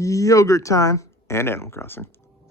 Yogurt time and Animal Crossing.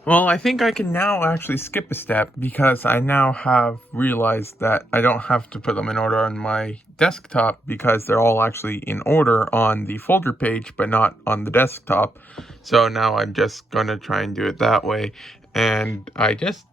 Well, I think I can now actually skip a step because I now have realized that I don't have to put them in order on my desktop because they're all actually in order on the folder page, but not on the desktop. So now I'm just going to try and do it that way. And I just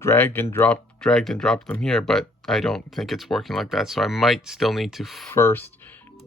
dragged and dropped them here, but I don't think it's working like that. So I might still need to first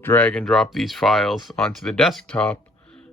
drag and drop these files onto the desktop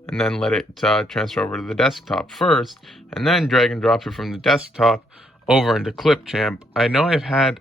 and then let it transfer over to the desktop first, and then drag and drop it from the desktop over into Clipchamp. I know I've had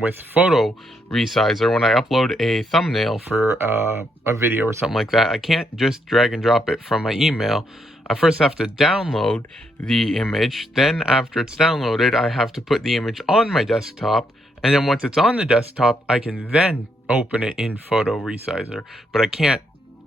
with Photo Resizer, when I upload a thumbnail for a video or something like that, I can't just drag and drop it from my email. I first have to download the image, then after it's downloaded, I have to put the image on my desktop, and then once it's on the desktop, I can then open it in Photo Resizer, but I can't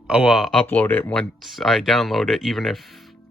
upload it once I download it. Even if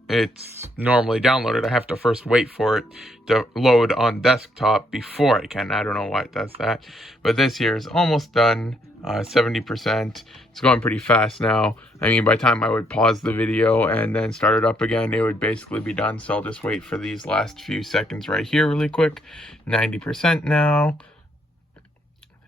it's normally downloaded, I have to first wait for it to load on desktop before I can. I don't know why it does that, but this here is almost done. 70%. It's going pretty fast now. I mean, by the time I would pause the video and then start it up again, it would basically be done. So I'll just wait for these last few seconds right here really quick. 90% now.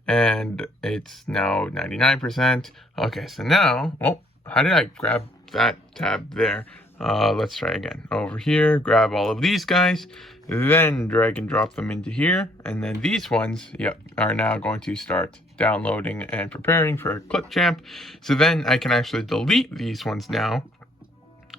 And it's now 99%. Okay, so now, oh, how did I grab that tab there? Let's try again. Over here, grab all of these guys, then drag and drop them into here. And then these ones, yep, are now going to start downloading and preparing for Clipchamp. So then I can actually delete these ones now,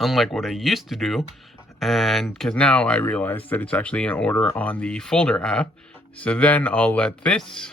unlike what I used to do. And because now I realize that it's actually in order on the folder app. So then I'll let this,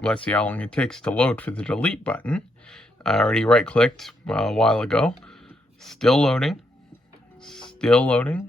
let's see how long it takes to load for the delete button. I already right clicked a while ago. Still loading. Still loading.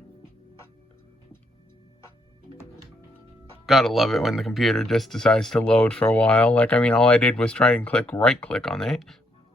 Gotta love it when the computer just decides to load for a while. Like, I mean, all I did was try and right click on it,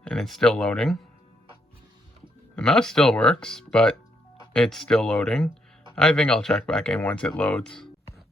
and it's still loading. The mouse still works, but it's still loading. I think I'll check back in once it loads.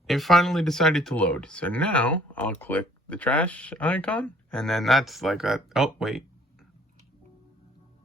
It finally decided to load. So now I'll click the trash icon, and then that's like that. Oh, wait.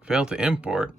Failed to import.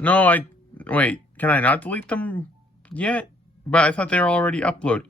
No, wait, can I not delete them yet? But I thought they were already uploaded.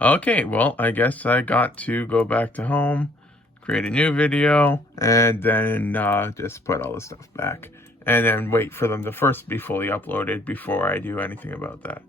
Okay, well, I guess I got to go back to home, create a new video, and then just put all the stuff back. And then wait for them to first be fully uploaded before I do anything about that.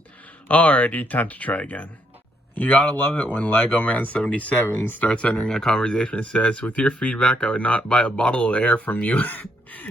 Alrighty, time to try again. You gotta love it when Lego Man 77 starts entering a conversation and says, "With your feedback, I would not buy a bottle of air from you."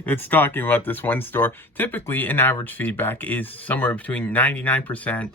It's talking about this one store. Typically, an average feedback is somewhere between 99%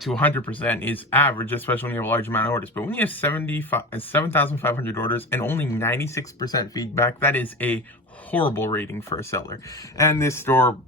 to 100% is average, especially when you have a large amount of orders. But when you have 7,500 orders and only 96% feedback, that is a horrible rating for a seller. And this store,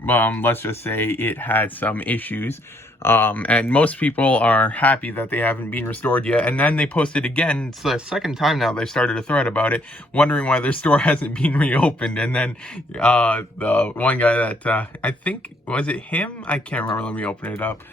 let's just say it had some issues. And most people are happy that they haven't been restored yet. And then they posted again. It's the second time now they've started a thread about it, wondering why their store hasn't been reopened. And then the one guy that I think, was it him? I can't remember. Let me open it up.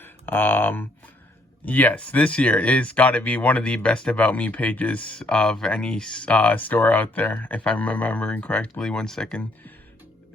Yes, this year is got to be one of the best About Me pages of any store out there, if I'm remembering correctly. 1 second.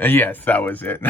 Yes, that was it.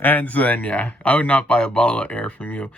And so then, yeah, I would not buy a bottle of air from you.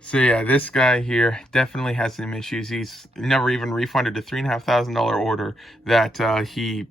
So yeah, this guy here definitely has some issues. He's never even refunded a $3,500 order that he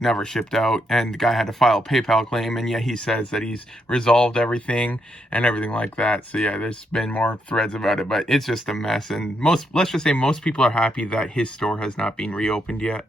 never shipped out, and the guy had to file a PayPal claim, and yet he says that he's resolved everything and everything like that. So yeah, there's been more threads about it, but it's just a mess. And let's just say most people are happy that his store has not been reopened yet.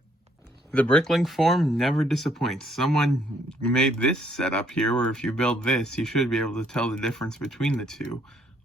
The Bricklink form never disappoints. Someone made this setup here where if you build this, you should be able to tell the difference between the two.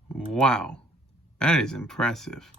Wow, that is impressive.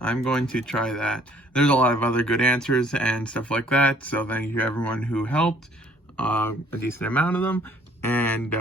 I'm going to try that. There's a lot of other good answers and stuff like that, so thank you to everyone who helped, a decent amount of them. And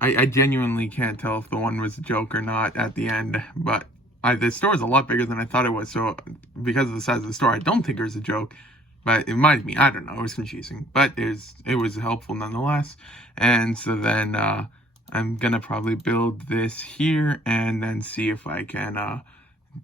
I genuinely can't tell if the one was a joke or not at the end, but the store is a lot bigger than I thought it was, so because of the size of the store, I don't think it was a joke. But it might have been, I don't know, it was confusing. But it was helpful nonetheless. And so then I'm going to probably build this here and then see if I can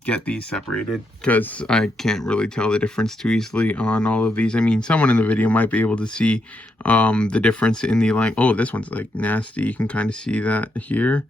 get these separated because I can't really tell the difference too easily on all of these. I mean, someone in the video might be able to see the difference in the length. Oh, this one's like nasty. You can kind of see that here.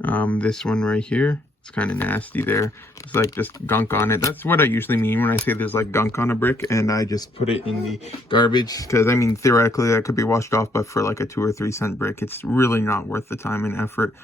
This one right here, it's kind of nasty there. It's like just gunk on it. That's what I usually mean when I say there's like gunk on a brick and I just put it in the garbage, because I mean, theoretically that could be washed off, but for like a 2 or 3 cent brick, it's really not worth the time and effort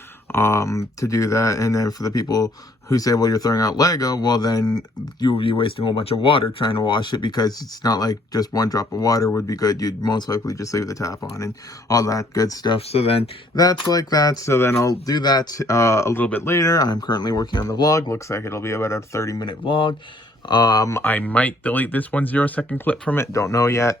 to do that. And then for the people who say, well, you're throwing out Lego, well, then you would be wasting a whole bunch of water trying to wash it, because it's not like just 1 drop of water would be good. You'd most likely just leave the tap on and all that good stuff. So then that's like that. So then I'll do that a little bit later. I'm currently working on the vlog. Looks like it'll be about a 30-minute vlog. I might delete this 1 0-second clip from it, don't know yet.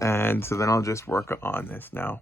And so then I'll just work on this now.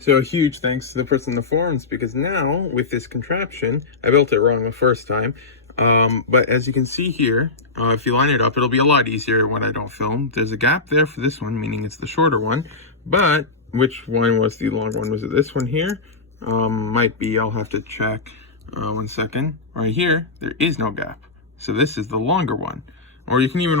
So a huge thanks to the person in the forums, because now with this contraption, I built it wrong the first time. But as you can see here, if you line it up, it'll be a lot easier when I don't film. There's a gap there for this one, meaning it's the shorter one. But which one was the long one? Was it this one here? Might be, I'll have to check. 1 second. Right here, there is no gap. So this is the longer one. Or you can even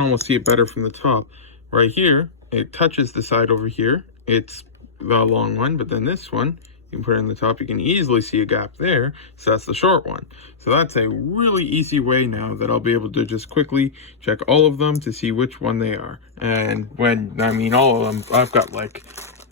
almost see it better from the top. Right here, it touches the side over here. It's the long one, but then this one, you can put it on the top, you can easily see a gap there, so that's the short one. So that's a really easy way now that I'll be able to just quickly check all of them to see which one they are. And when I mean all of them, I've got like,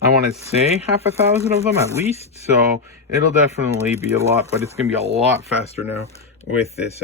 I want to say 1,000 of them at least, so it'll definitely be a lot, but it's gonna be a lot faster now with this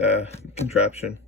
contraption.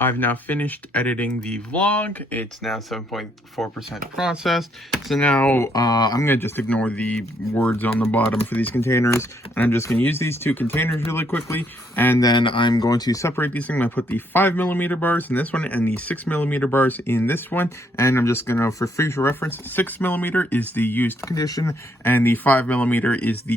I've now finished editing the vlog. It's now 7.4% processed. So now I'm going to just ignore the words on the bottom for these containers. And I'm just going to use these 2 containers really quickly. And then I'm going to separate these things. I'm going to put the 5mm bars in this one and the 6mm bars in this one. And I'm just going to, for future reference, 6mm is the used condition and the 5mm is the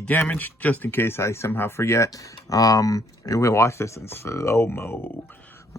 damaged, just in case I somehow forget. And we'll watch this in slow-mo.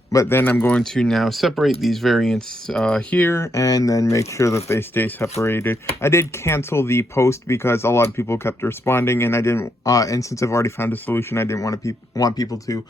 But then I'm going to now separate these variants here and then make sure that they stay separated. I did cancel the post because a lot of people kept responding, and I didn't, and since I've already found a solution, I didn't want people to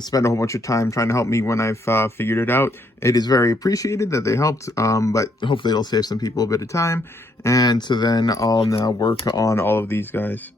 spend a whole bunch of time trying to help me when I've figured it out. It is very appreciated that they helped, but hopefully it'll save some people a bit of time. And so then I'll now work on all of these guys.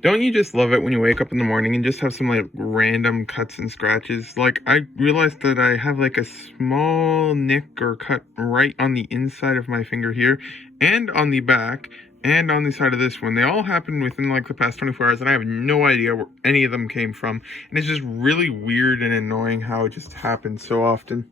Don't you just love it when you wake up in the morning and just have some like random cuts and scratches? Like, I realized that I have like a small nick or cut right on the inside of my finger here, and on the back, and on the side of this one. They all happened within like the past 24 hours, and I have no idea where any of them came from. And it's just really weird and annoying how it just happens so often.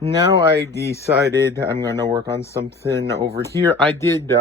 Now I decided I'm going to work on something over here. I did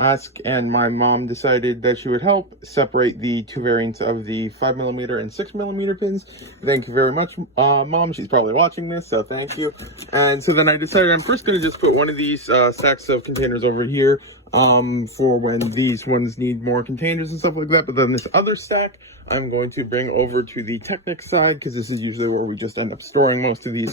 ask, and my mom decided that she would help separate the 2 variants of the 5mm and 6mm pins. Thank you very much, Mom. She's probably watching this, so thank you. And so then I decided I'm first going to just put one of these stacks of containers over here for when these ones need more containers and stuff like that. But then this other stack I'm going to bring over to the Technic side, because this is usually where we just end up storing most of these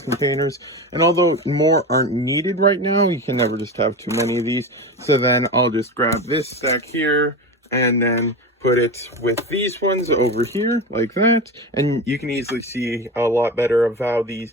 containers. And although more aren't needed right now, you can never just have too many of these. So then I'll just grab this stack here and then put it with these ones over here like that. And you can easily see a lot better of how the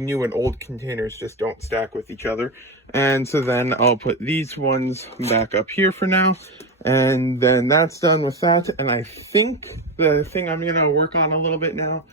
new and old containers just don't stack with each other. And so then I'll put these ones back up here for now. And then that's done with that. And I think the thing I'm going to work on a little bit now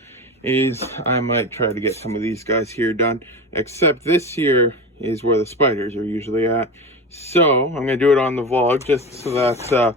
is I might try to get some of these guys here done. Except this here is where the spiders are usually at. So I'm going to do it on the vlog just so that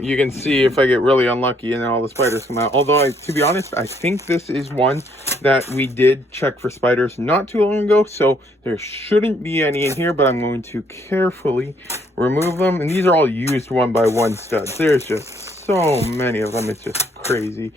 you can see if I get really unlucky and then all the spiders come out. Although, to be honest, I think this is one that we did check for spiders not too long ago, so there shouldn't be any in here, but I'm going to carefully remove them. And these are all used 1x1 studs. There's just so many of them, it's just crazy.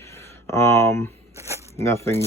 Nothing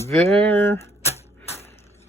there.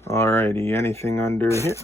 Alrighty, anything under here?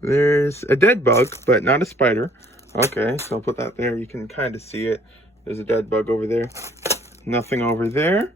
There's a dead bug, but not a spider. Okay, so I'll put that there. You can kind of see it. There's a dead bug over there. Nothing over there.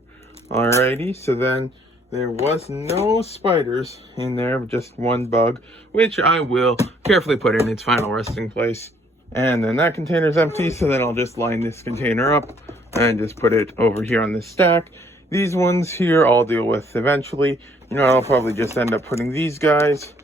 Alrighty, so then there was no spiders in there, just one bug, which I will carefully put in its final resting place. And then that container's empty, so then I'll just line this container up and just put it over here on this stack. these ones here I'll deal with eventually. You know, I'll probably just end up putting these guys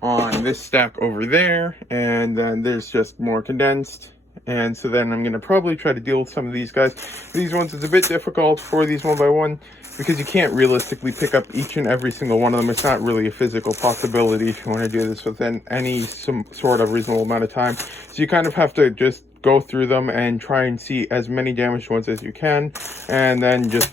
on this stack over there, and then there's just more condensed. And so then I'm going to probably try to deal with some of these guys. These ones is a bit difficult for these one by one because you can't realistically pick up each and every single one of them. It's not really a physical possibility if you want to do this within some sort of reasonable amount of time. So you kind of have to just go through them and try and see as many damaged ones as you can, and then just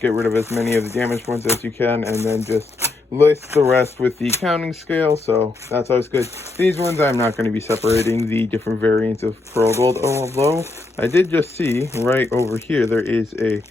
get rid of as many of the damaged ones as you can, and then just list the rest with the counting scale. So that's always good. These ones I'm not going to be separating the different variants of pearl gold, although I did just see right over here there is a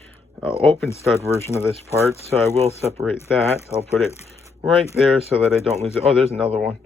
open stud version of this part, so I will separate that. I'll put it right there so that I don't lose it. Oh, there's another one.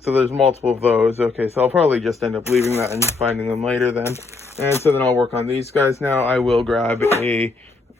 So there's multiple of those. Okay, so I'll probably just end up leaving that and finding them later then. And so then I'll work on these guys now. I will grab a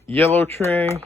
yellow tray.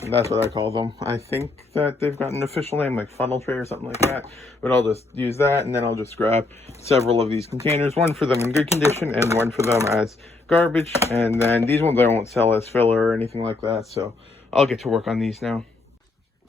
And that's what I call them. I think that they've got an official name, like funnel tray or something like that. But I'll just use that, and then I'll just grab several of these containers. One for them in good condition, and one for them as garbage. And then these ones I won't sell as filler or anything like that. So I'll get to work on these now.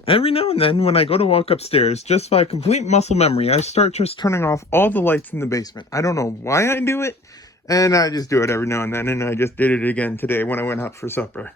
Every now and then, when I go to walk upstairs, just by complete muscle memory, I start just turning off all the lights in the basement. I don't know why I do it, and I just do it every now and then, and I just did it again today when I went out for supper.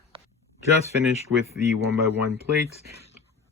Just finished with the 1x1 plates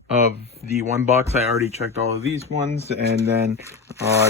of the one box. I already checked all of these ones, and then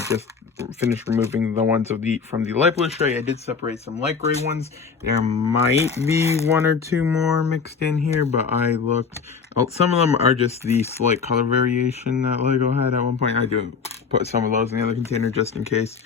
just finished removing the ones from the light blue tray. I did separate some light gray ones. There might be one or two more mixed in here, but I looked. Some of them are just the slight color variation that Lego had at one point. I do put some of those in the other container just in case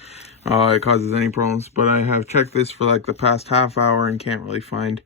it causes any problems. But I have checked this for like the past half hour and can't really find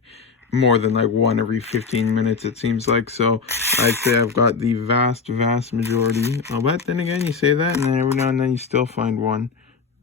more than like one every 15 minutes, it seems like. So I'd say I've got the vast majority. But then again, you say that, and then every now and then you still find one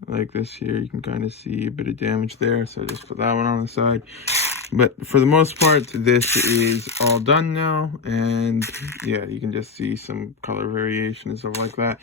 like this here. You can kind of see a bit of damage there, so just put that one on the side. But for the most part, this is all done now, and yeah, you can just see some color variation and stuff like that.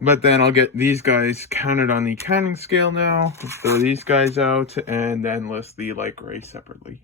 But then I'll get these guys counted on the counting scale now, throw these guys out, and then list the light gray separately.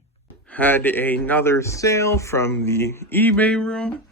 Had another sale from the eBay room.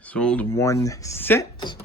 Sold one set.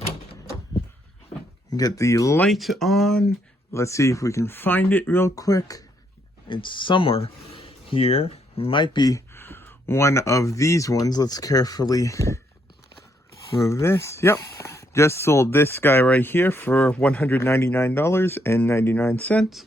Get the light on. Let's see if we can find it real quick. It's somewhere here. Might be one of these ones. Let's carefully move this. Yep. Just sold this guy right here for $199.99.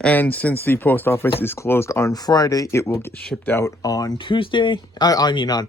And since the post office is closed on Friday, it will get shipped out on Tuesday. On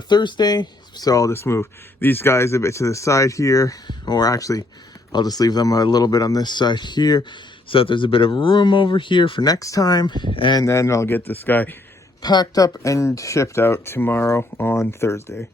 Thursday. So I'll just move these guys a bit to the side here. Or actually, I'll just leave them a little bit on this side here, so that there's a bit of room over here for next time. And then I'll get this guy packed up and shipped out tomorrow on Thursday.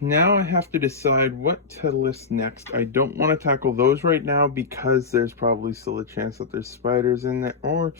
Now I have to decide what to list next. I don't want to tackle those right now because there's probably still a chance that there's spiders in there. Or,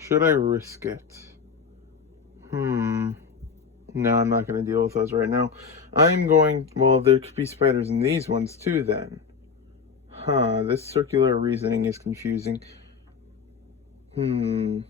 should I risk it? No, I'm not going to deal with those right now. Well, there could be spiders in these ones too then. This circular reasoning is confusing. You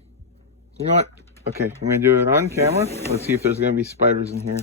know what? Okay, I'm going to do it on camera. Let's see if there's going to be spiders in here.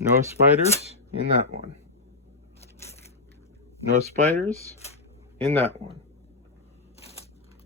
No spiders in that one. No spiders in that one.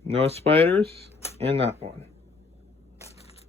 No spiders in that one.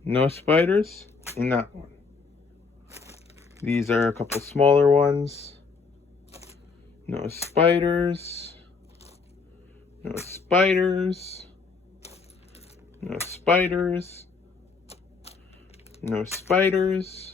No spiders in that one. These are a couple smaller ones. No spiders. No spiders. No spiders. No spiders.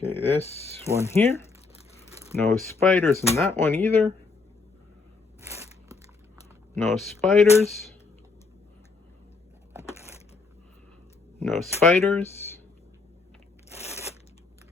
Okay, this one here. No spiders in that one either. No spiders. No spiders.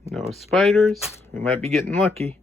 No spiders. We might be getting lucky.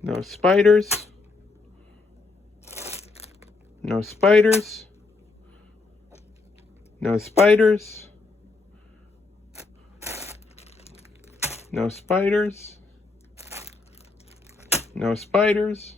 No spiders. No spiders. No spiders. No spiders. No spiders.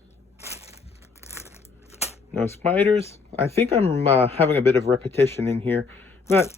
No spiders. I think I'm having a bit of repetition in here, but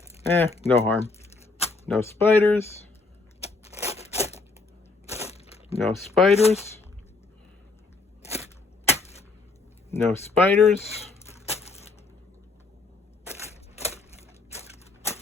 no harm. No spiders. No spiders. No spiders.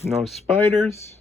No spiders.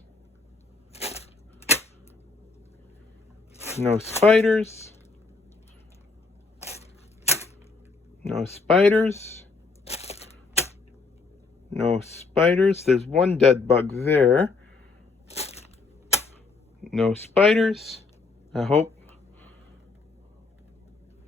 No spiders. No spiders. No spiders. There's one dead bug there. No spiders. I hope.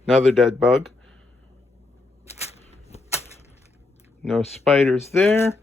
Another dead bug. No spiders there.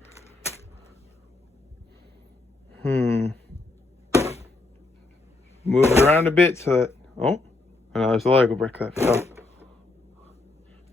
Move it around a bit so that... Oh, no, there's a Lego brick that fell. If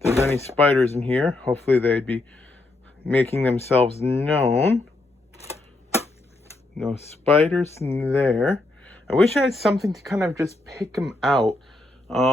there's any spiders in here, hopefully they'd be making themselves known. No spiders in there. I wish I had something to kind of just pick them out.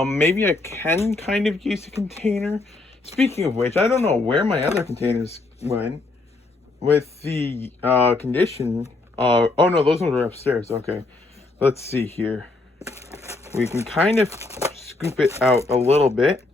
Maybe I can kind of use a container. Speaking of which, I don't know where my other containers went. With the condition... oh no, those ones are upstairs. Okay, let's see here. We can kind of scoop it out a little bit.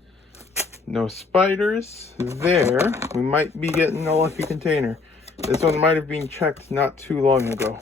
No spiders there. We might be getting a lucky container. This one might have been checked not too long ago.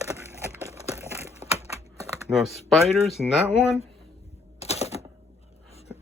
No spiders in that one.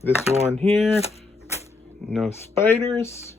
This one here. No spiders.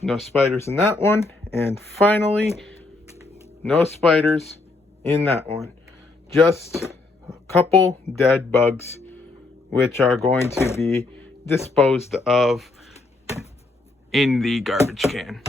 No spiders in that one. And finally, no spiders in that one. Just a couple dead bugs, which are going to be disposed of in the garbage can.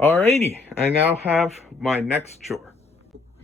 Alrighty, I now have my next chore.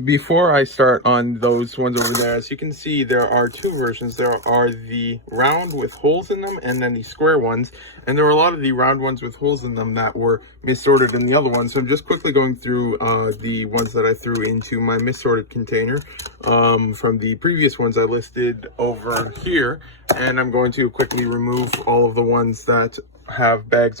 Before I start on those ones over there, as you can see, there are two versions. There are the round with holes in them and then the square ones. And there were a lot of the round ones with holes in them that were missorted in the other ones. So I'm just quickly going through the ones that I threw into my missorted container from the previous ones I listed over here. And I'm going to quickly remove all of the ones that have bags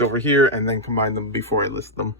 over here and then combine them before I list them.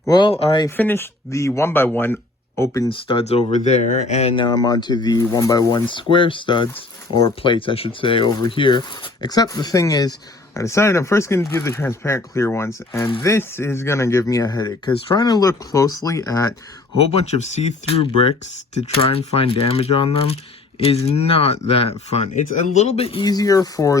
Well, I finished the 1x1 open studs over there, and now I'm on to the 1x1 square studs, or plates I should say, over here. Except the thing is, I decided I'm first going to do the transparent clear ones, and this is going to give me a headache, because trying to look closely at a whole bunch of see-through bricks to try and find damage on them is not that fun. It's a little bit easier for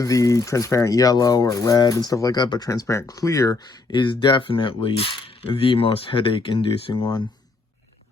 the transparent yellow or red and stuff like that, but transparent clear is definitely the most headache-inducing one.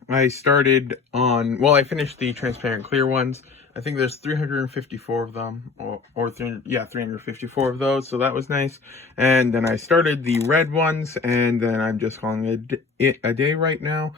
I started on, well, I finished the transparent clear ones. I think there's 354 of them, or 354 of those, so that was nice. And then I started the red ones, and then I'm just calling it a day right now.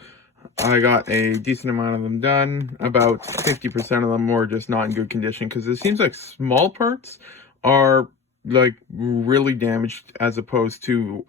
I got a decent amount of them done. About 50% of them were just not in good condition, because it seems like small parts are like really damaged as opposed to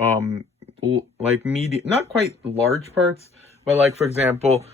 like medium, not quite large parts. But like, for example,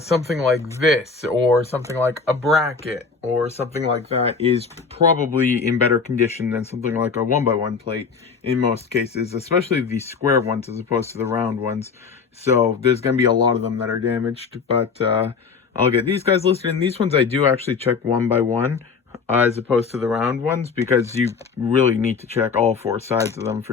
something like this, or something like a bracket, or something like that is probably in better condition than something like a 1x1 plate in most cases, especially the square ones as opposed to the round ones. So there's going to be a lot of them that are damaged, but I'll get these guys listed. And these ones I do actually check 1x1 as opposed to the round ones, because you really need to check all four sides of them for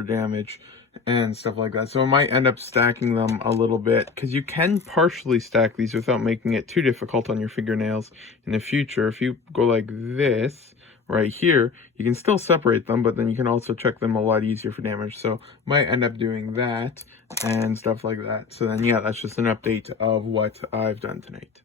damage and stuff like that. So I might end up stacking them a little bit, because you can partially stack these without making it too difficult on your fingernails in the future. If you go like this right here, you can still separate them, but then you can also check them a lot easier for damage. So might end up doing that and stuff like that. So then yeah, that's just an update of what I've done tonight.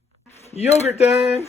Yogurt time!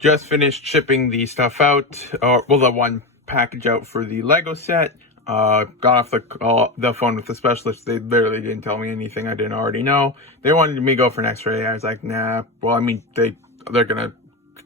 Just finished shipping the stuff out, well, the one package out for the Lego set. Got off the phone with the specialist. They literally didn't tell me anything I didn't already know. They wanted me to go for an x-ray. I was like, nah. Well, I mean, they're gonna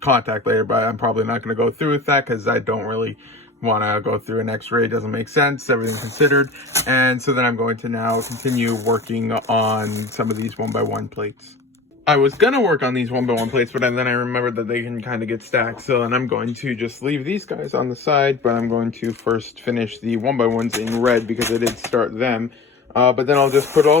contact later, but I'm probably not gonna go through with that, because I don't really want to go through an x-ray. It doesn't make sense, everything considered. And so then I'm going to now continue working on some of these 1x1 plates. I was gonna work on these 1x1 plates, but then I remembered that they can kind of get stacked, so then I'm going to just leave these guys on the side, but I'm going to first finish the 1x1s in red, because I did start them. But then I'll just put all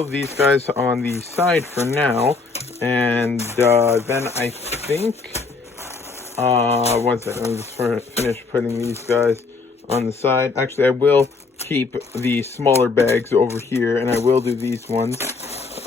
of these guys on the side for now, And then I think, one second, I'm just finish putting these guys on the side. Actually, I will keep the smaller bags over here, and I will do these ones.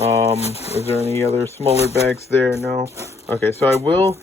Is there any other smaller bags there? No. Okay, so I will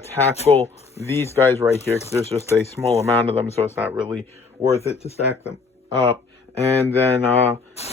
tackle these guys right here, because there's just a small amount of them, so it's not really worth it to stack them up. And then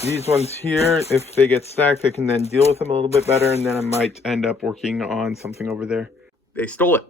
these ones here, if they get stacked, I can then deal with them a little bit better, and then I might end up working on something over there. They stole it.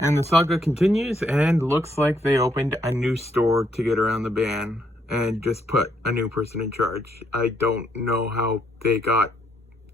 And the saga continues, and looks like they opened a new store to get around the ban and just put a new person in charge. I don't know how they got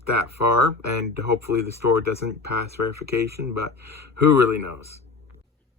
that far, and hopefully the store doesn't pass verification, but who really knows?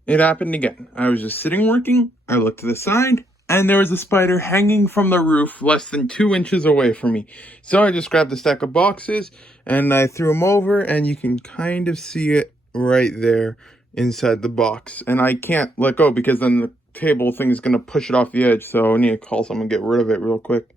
It happened again. I was just sitting working, I looked to the side, and there was a spider hanging from the roof less than 2 inches away from me. So I just grabbed a stack of boxes, and I threw them over, and you can kind of see it right there inside the box. And I can't let go, because then the table thing is going to push it off the edge, so I need to call someone and get rid of it real quick.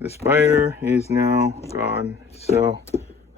The spider is now gone, so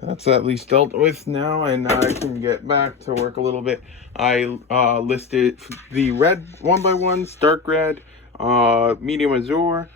that's at least dealt with now, and I can get back to work a little bit. I listed the red 1x1s, dark red, medium azure,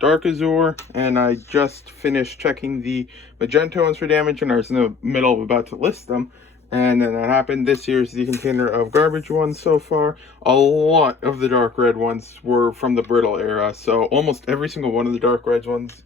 dark azure, and I just finished checking the magenta ones for damage, and I was in the middle of about to list them. And then that happened. This here's the container of garbage ones so far. A lot of the dark red ones were from the brittle era, so almost every single one of the dark red ones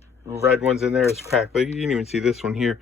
in there is cracked. Like, you can even see this one here.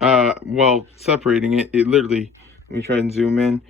While separating it, it literally, let me try and zoom in.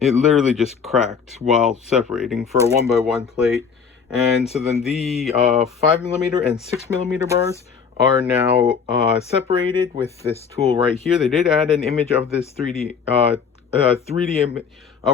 It literally just cracked while separating for a 1x1 plate. And so then the 5mm and 6mm bars are now separated with this tool right here. They did add an image of this 3D a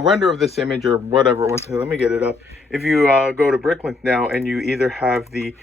render of this image or whatever. One second, let me get it up. If you go to Bricklink now, and you either have the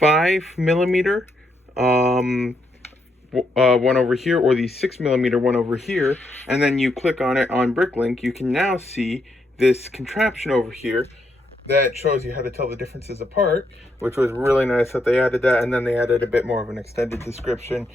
5mm one over here, or the 6mm one over here, and then you click on it on Bricklink, you can now see this contraption over here that shows you how to tell the differences apart, which was really nice that they added that. And then they added a bit more of an extended description,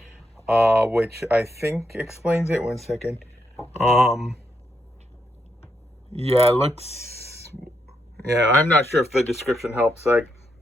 which I think explains it. One second. Yeah, it looks, yeah, I'm not sure if the description helps. I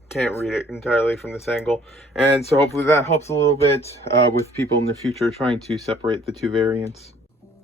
can't read it entirely from this angle, and so hopefully that helps a little bit with people in the future trying to separate the two variants.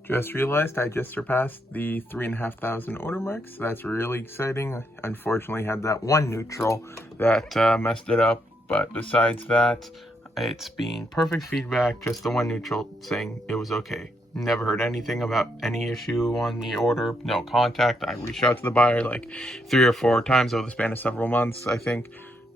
Just realized I just surpassed the 3,500 order mark, so that's really exciting. I unfortunately had that one neutral that messed it up, but besides that, it's been perfect feedback. Just the one neutral saying it was okay. Never heard anything about any issue on the order, no contact. I reached out to the buyer like 3 or 4 times over the span of several months, I think.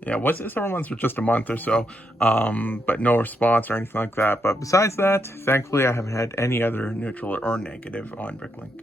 Yeah, was it several months or just a month or so? But no response or anything like that. But besides that, thankfully I haven't had any other neutral or negative on Bricklink.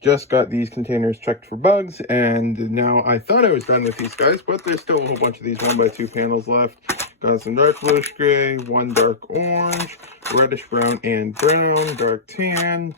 Just got these containers checked for bugs, and now I thought I was done with these guys, but there's still a whole bunch of these 1x2 panels left. Got some dark bluish gray, one dark orange, reddish brown and brown, dark tan,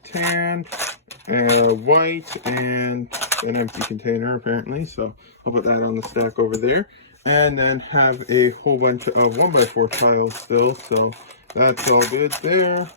white, and an empty container apparently. So I'll put that on the stack over there. And then have a whole bunch of 1x4 tiles still, so that's all good there.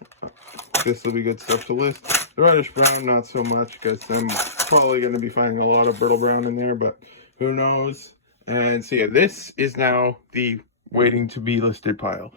This will be good stuff to list. The reddish brown, not so much, because I'm probably going to be finding a lot of brittle brown in there, but who knows. And so yeah, this is now the waiting to be listed pile.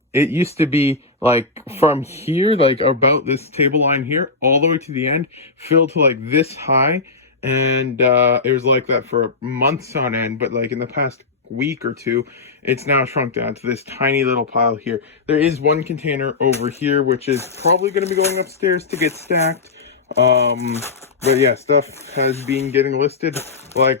It used to be like from here, like about this table line here, all the way to the end, filled to like this high. And it was like that for months on end, but like in the past week or two, it's now shrunk down to this tiny little pile here. There is one container over here, which is probably going to be going upstairs to get stacked. But yeah, stuff has been getting listed like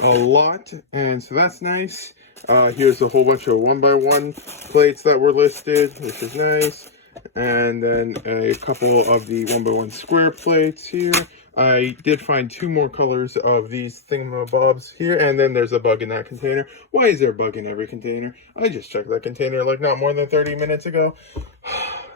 a lot, and so that's nice. Here's a whole bunch of 1x1 plates that were listed, which is nice. And then a couple of the 1x1 square plates here. I did find 2 more colors of these thingamabobs here, and then there's a bug in that container. Why is there a bug in every container? I just checked that container like not more than 30 minutes ago.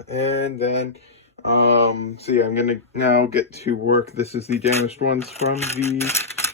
And then, so yeah, I'm gonna now get to work. This is the damaged ones from the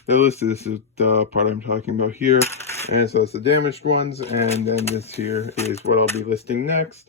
list. This is the part I'm talking about here. And so that's the damaged ones, and then this here is what I'll be listing next.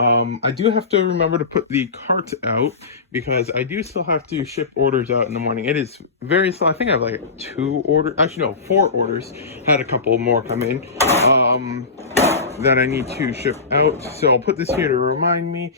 I do have to remember to put the cart out because I do still have to ship orders out in the morning. It is very slow. I think I have like 2 orders, actually no, 4 orders. Had a couple more come in that I need to ship out. So I'll put this here to remind me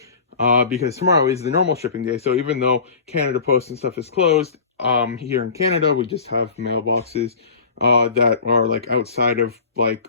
because tomorrow is the normal shipping day. So even though Canada Post and stuff is closed, here in Canada we just have mailboxes that are like outside of like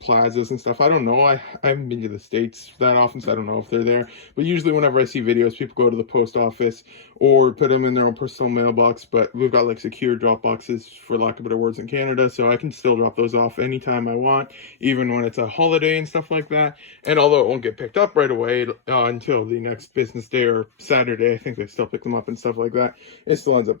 plazas and stuff. I don't know. I haven't been to the States that often, so I don't know if they're there. But usually whenever I see videos, people go to the post office or put them in their own personal mailbox. But we've got like secure drop boxes, for lack of better words, in Canada. So I can still drop those off anytime I want, even when it's a holiday and stuff like that. And although it won't get picked up right away until the next business day or Saturday, I think they still pick them up and stuff like that. It still ends up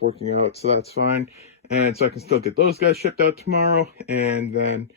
working out, so that's fine. And so I can still get those guys shipped out tomorrow. And then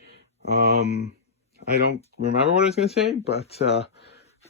I don't remember what I was going to say, but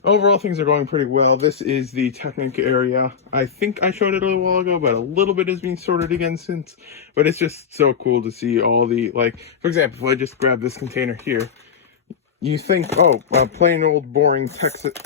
overall things are going pretty well. This is the Technic area. I think I showed it a little while ago, but a little bit is being sorted again since. But it's just so cool to see all the, like, for example, if I just grab this container here, you think, oh, plain old boring Technic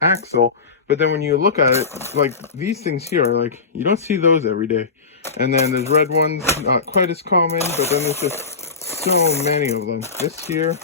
axle, but then when you look at it, like, these things here are like, you don't see those every day. And then there's red ones, not quite as common, but then there's just so many of them. This here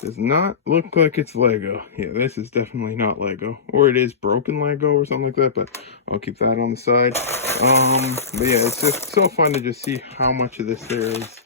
does not look like it's Lego. Yeah, this is definitely not Lego. Or it is broken Lego or something like that, but I'll keep that on the side. But yeah, it's just so fun to just see how much of this there is.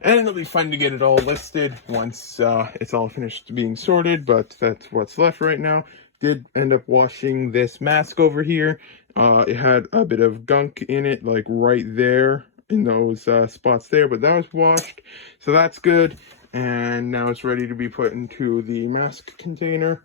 And it'll be fun to get it all listed once it's all finished being sorted, but that's what's left right now. Did end up washing this mask over here. It had a bit of gunk in it, like right there in those spots there, but that was washed, so that's good. And now it's ready to be put into the mask container.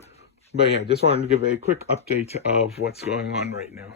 But yeah, just wanted to give a quick update of what's going on right now.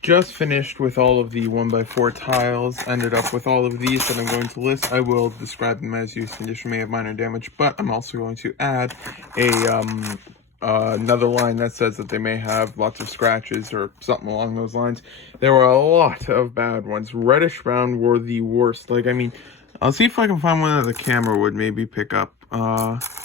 Just finished with all of the 1x4 tiles. Ended up with all of these that I'm going to list. I will describe them as used condition, may have minor damage, but I'm also going to add a another line that says that they may have lots of scratches or something along those lines. There were a lot of bad ones. Reddish brown were the worst. Like, I mean, I'll see if I can find one that the camera would maybe pick up.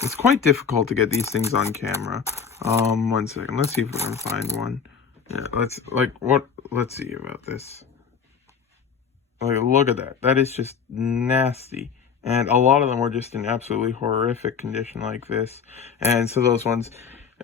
It's quite difficult to get these things on camera. 1 second. Let's see if we can find one. Yeah, let's see about this. Like, look at that. That is just nasty. And a lot of them were just in absolutely horrific condition like this. And so those ones,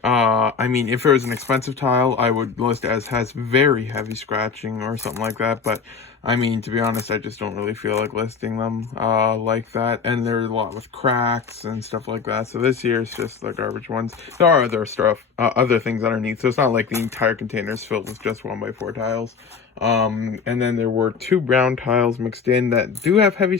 I mean, if it was an expensive tile, I would list it as has very heavy scratching or something like that. But, I mean, to be honest, I just don't really feel like listing them like that. And there's a lot with cracks and stuff like that. So this here is just the garbage ones. There are other stuff, other things underneath. So it's not like the entire container is filled with just 1x4 tiles. And then there were 2 brown tiles mixed in that do have heavy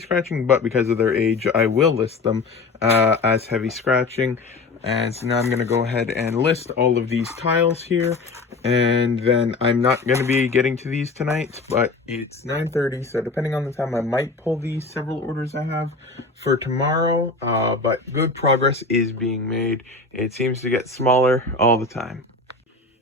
scratching, but because of their age, I will list them as heavy scratching. And so now I'm going to go ahead and list all of these tiles here. And then I'm not going to be getting to these tonight, but it's 9:30. So depending on the time, I might pull these several orders I have for tomorrow. But good progress is being made. It seems to get smaller all the time.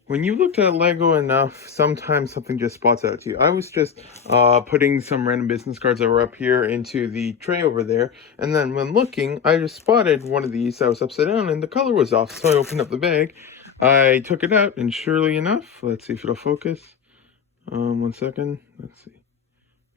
When you looked at Lego enough, sometimes something just spots out to you. I was just putting some random business cards that were up here into the tray over there. And then when looking, I just spotted one of these that was upside down and the color was off. So I opened up the bag. I took it out and surely enough, let's see if it'll focus. 1 second. Let's see.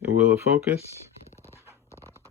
Will it focus?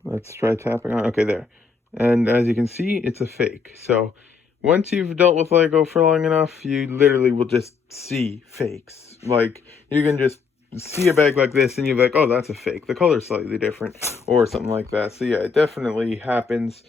Let's try tapping on. Okay, there. And as you can see, it's a fake. So once you've dealt with Lego for long enough, you literally will just see fakes. Like, you can just see a bag like this and you're like, oh, that's a fake. The color's slightly different or something like that. So yeah, it definitely happens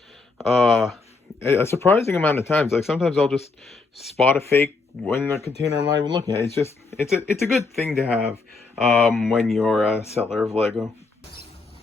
a surprising amount of times. Like, sometimes I'll just spot a fake in the container I'm not even looking at. It's just, it's a good thing to have when you're a seller of Lego.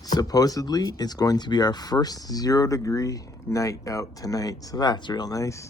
Supposedly, it's going to be our first 0-degree night out tonight, so that's real nice.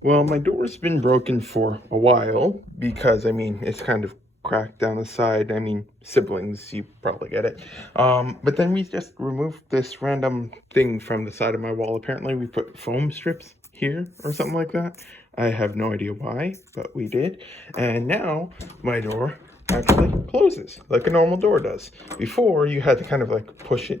Well, my door's been broken for a while because, I mean, it's kind of cracked down the side. I mean, siblings, you probably get it. But then we just removed this random thing from the side of my wall. Apparently, we put foam strips here or something like that. I have no idea why, but we did. And now my door actually closes like a normal door does. Before, you had to kind of like push it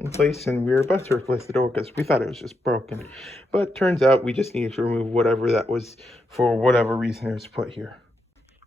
in place, and we were about to replace the door because we thought it was just broken. But turns out we just needed to remove whatever that was for whatever reason it was put here.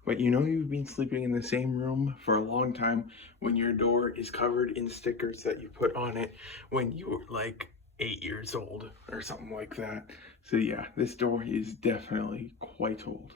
But you know you've been sleeping in the same room for a long time when your door is covered in stickers that you put on it when you were like 8 years old or something like that. So yeah, this door is definitely quite old.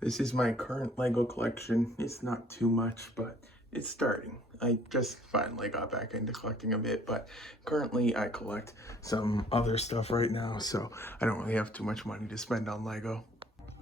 This is my current Lego collection. It's not too much, but it's starting. I just finally got back into collecting a bit, but currently I collect some other stuff right now, so I don't really have too much money to spend on Lego.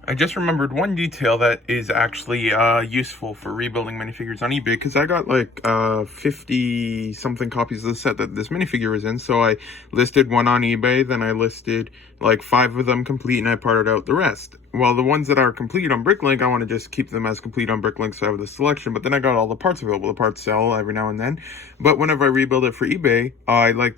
I just remembered one detail that is actually useful for rebuilding minifigures on eBay, because I got like 50 something copies of the set that this minifigure is in. So I listed one on eBay, then I listed like 5 of them complete, and I parted out the rest. Well, the ones that are complete on Bricklink, I want to just keep them as complete on Bricklink so I have the selection, but then I got all the parts available. The parts sell every now and then, but whenever I rebuild it for eBay, I like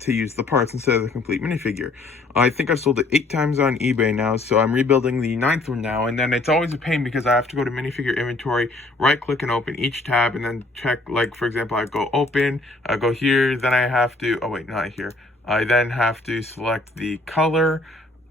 to use the parts instead of the complete minifigure. I think I've sold it 8 times on eBay now, so I'm rebuilding the 9th one now, and then it's always a pain because I have to go to minifigure inventory, right click and open each tab, and then check, like for example, I go open, I go here, then I have to, oh wait, not here, I then have to select the color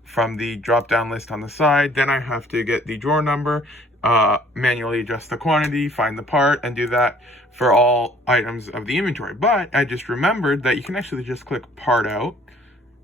from the drop down list on the side, then I have to get the drawer number, manually adjust the quantity, find the part, and do that for all items of the inventory. But I just remembered that you can actually just click part out.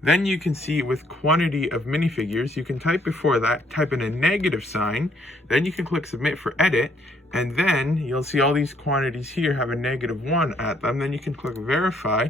Then you can see with quantity of minifigures, you can type before that, type in a negative sign, then you can click submit for edit, and then you'll see all these quantities here have a -1 at them. Then you can click verify,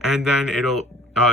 and then it'll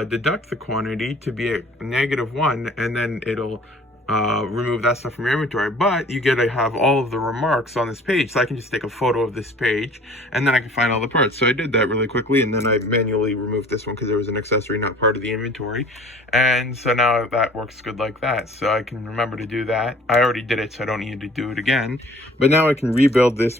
deduct the quantity to be a -1, and then it'll remove that stuff from your inventory. But you get to have all of the remarks on this page, so I can just take a photo of this page and then I can find all the parts. So I did that really quickly, and then I manually removed this one because there was an accessory not part of the inventory, and so now that works good like that. So I can remember to do that. I already did it, so I don't need to do it again, but now I can rebuild this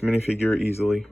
minifigure easily.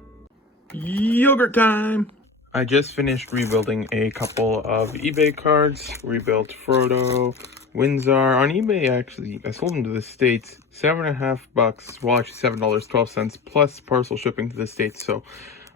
Yogurt time! I just finished rebuilding a couple of eBay cards. Rebuilt Frodo, Windsor on eBay. Actually, I sold them to the States, $7.50. Well, actually $7.12 plus parcel shipping to the States. So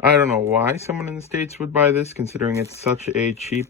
I don't know why someone in the States would buy this, considering it's such a cheap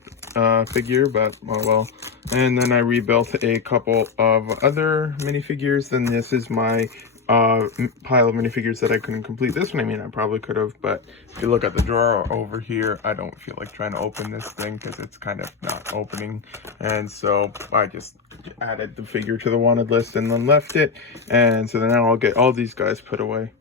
figure, but oh well. And then I rebuilt a couple of other minifigures. Then this is my pile of minifigures that I couldn't complete. This one, I mean, I probably could have, but if you look at the drawer over here, I don't feel like trying to open this thing because it's kind of not opening, and so I just added the figure to the wanted list and then left it, and so now I'll get all these guys put away.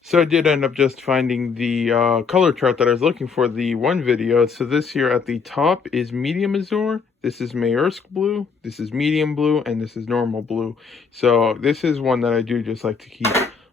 So I did end up just finding the color chart that I was looking for the one video. So this here at the top is medium azure, this is Maersk blue, this is medium blue, and this is normal blue. So this is one that I do just like to keep,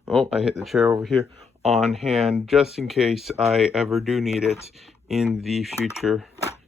oh, I hit the chair over here, on hand just in case I ever do need it in the future.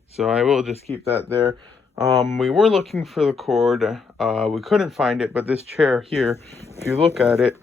So I will just keep that there. We were looking for the cord, we couldn't find it, but this chair here, if you look at it,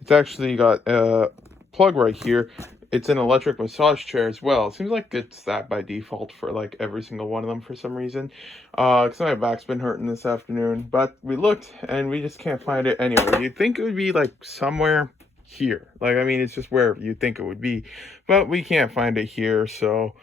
it's actually got a plug right here. It's an electric massage chair as well. It seems like it's that by default for like every single one of them for some reason. Because my back's been hurting this afternoon. But we looked and we just can't find it anywhere. You'd think it would be like somewhere here. Like, I mean, it's just wherever you'd think it would be. But we can't find it here, so...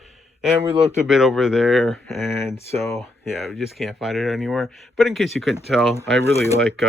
And we looked a bit over there, and so, yeah, we just can't find it anywhere. But in case you couldn't tell, I really like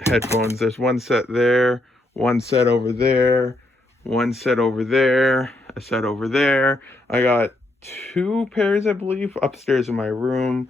headphones. There's one set there, one set over there, one set over there, a set over there. I got 2 pairs, I believe, upstairs in my room.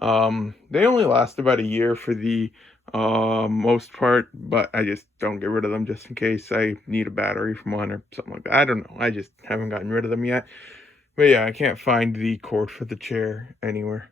They only last about a year for the most part, but I just don't get rid of them just in case I need a battery from one or something like that. I don't know. I just haven't gotten rid of them yet. But yeah, I can't find the cord for the chair anywhere.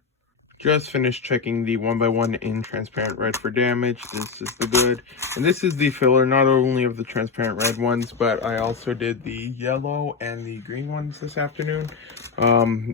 Just finished checking the 1x1 in transparent red for damage. This is the good. And this is the filler, not only of the transparent red ones, but I also did the yellow and the green ones this afternoon.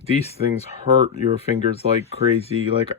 These things hurt your fingers like crazy. Like,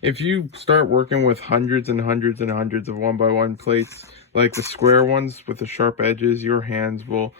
if you start working with hundreds and hundreds and hundreds of 1x1 plates, like the square ones with the sharp edges, your hands will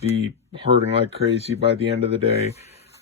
be hurting like crazy by the end of the day.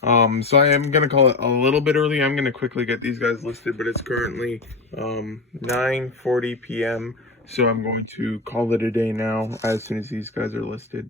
So I am going to call it a little bit early. I'm going to quickly get these guys listed, but it's currently 9:40 p.m. So I'm going to call it a day now as soon as these guys are listed.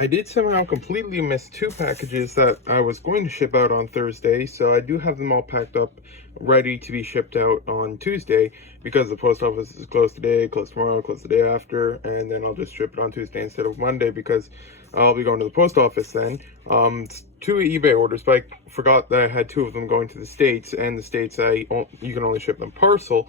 I did somehow completely miss 2 packages that I was going to ship out on Thursday, so I do have them all packed up, ready to be shipped out on Tuesday, because the post office is closed today, closed tomorrow, closed the day after, and then I'll just ship it on Tuesday instead of Monday, because I'll be going to the post office then. 2 eBay orders, but I forgot that I had 2 of them going to the States, and the States, you can only ship them parcel.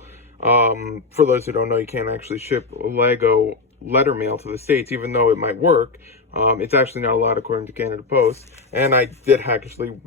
For those who don't know, you can't actually ship Lego letter mail to the States, even though it might work. It's actually not allowed according to Canada Post. And I did actually,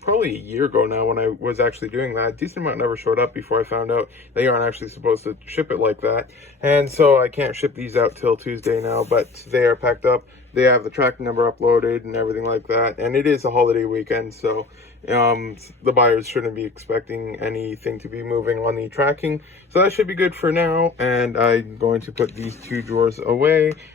probably a year ago now when I was actually doing that, a decent amount never showed up before I found out they aren't actually supposed to ship it like that. And so I can't ship these out till Tuesday now, but they are packed up. They have the tracking number uploaded and everything like that. And it is a holiday weekend, so the buyers shouldn't be expecting anything to be moving on the tracking. So that should be good for now. And I'm going to put these 2 drawers away,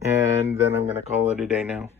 and then I'm going to call it a day now.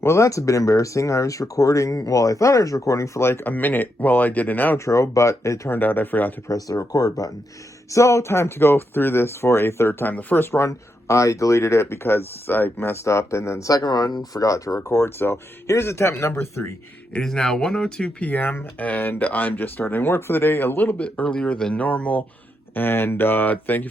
Well, that's a bit embarrassing. I was recording, well, I thought I was recording for like a minute while I did an outro, but it turned out I forgot to press the record button. So, time to go through this for a 3rd time. The first run, I deleted it because I messed up, and then second run, forgot to record. So, here's attempt number 3. It is now 1:02 p.m., and I'm just starting work for the day a little bit earlier than normal. And thank you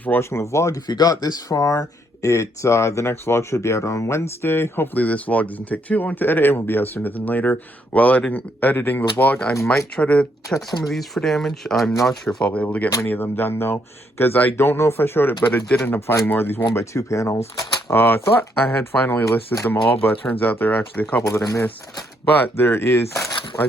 for watching the vlog. If you got this far, the next vlog should be out on Wednesday. Hopefully this vlog doesn't take too long to edit and will be out sooner than later. While editing the vlog, I might try to check some of these for damage. I'm not sure if I'll be able to get many of them done though, because I don't know if I showed it, but I did end up finding more of these 1x2 panels. I thought I had finally listed them all, but it turns out there are actually a couple that I missed. But there is, I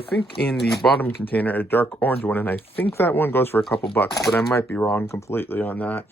think in the bottom container, a dark orange one, and I think that one goes for a couple bucks, but I might be wrong completely on that.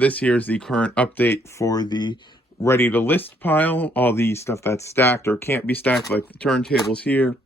This here is the current update for the ready to list pile, all the stuff that's stacked or can't be stacked, like the turntables here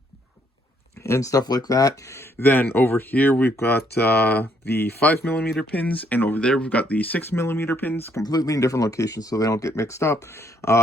and stuff like that. Then over here we've got the 5mm pins, and over there we've got the 6mm pins, completely in different locations so they don't get mixed up.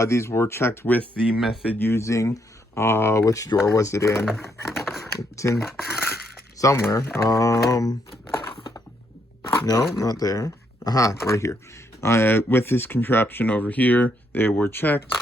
These were checked with the method using, which drawer was it in? It's in somewhere. No, not there. Aha, right here. With this contraption over here, they were checked.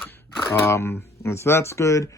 And so that's good.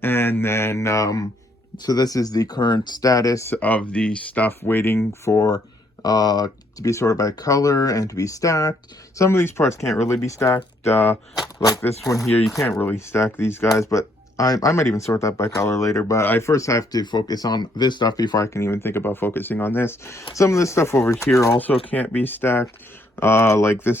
And then, so this is the current status of the stuff waiting for, to be sorted by color and to be stacked. Some of these parts can't really be stacked. Like this one here, you can't really stack these guys, but I might even sort that by color later, but I first have to focus on this stuff before I can even think about focusing on this. Some of this stuff over here also can't be stacked, like this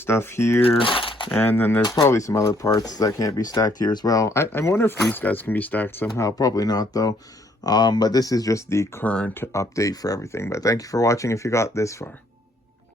stuff here, and then there's probably some other parts that can't be stacked here as well. I wonder if these guys can be stacked somehow. Probably not, though. But this is just the current update for everything. But thank you for watching if you got this far.